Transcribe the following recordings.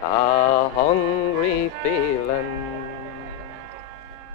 A hungry feeling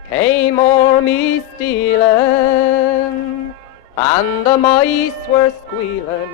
came o'er me stealing, and the mice were squealing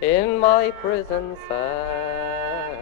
in my prison cell.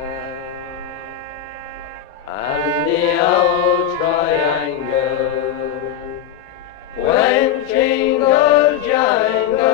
And the old triangle went jingle jangle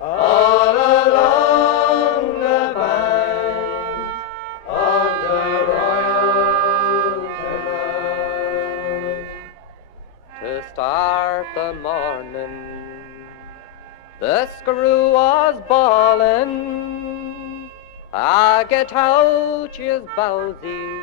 all along the banks of the Royal Canal. To start the morning, the screw was bawling, get out yous bowsies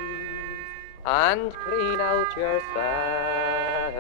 and clean out yourself.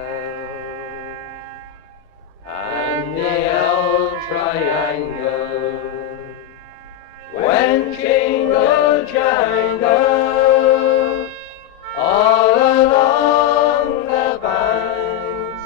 And the old triangle went jingle jangle all along the banks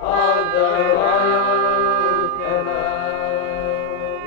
of the Royal Canal.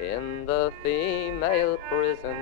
In the female prison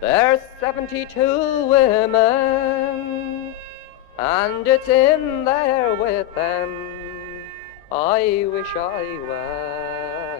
there's 72 women, and it's in there with them I wish I were.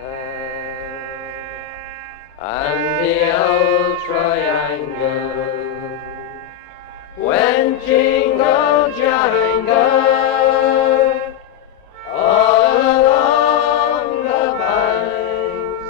And the old triangle went jingle jangle all along the banks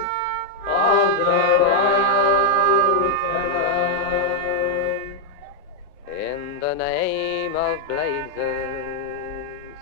of the Royal Canal. In the name of blazes,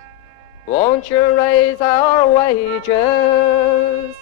won't you raise our wages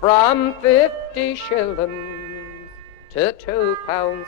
from 50 shillings to £2.10?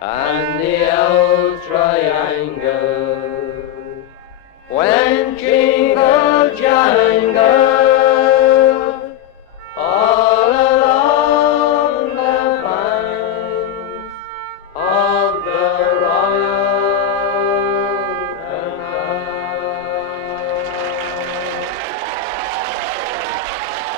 And the old triangle went jingle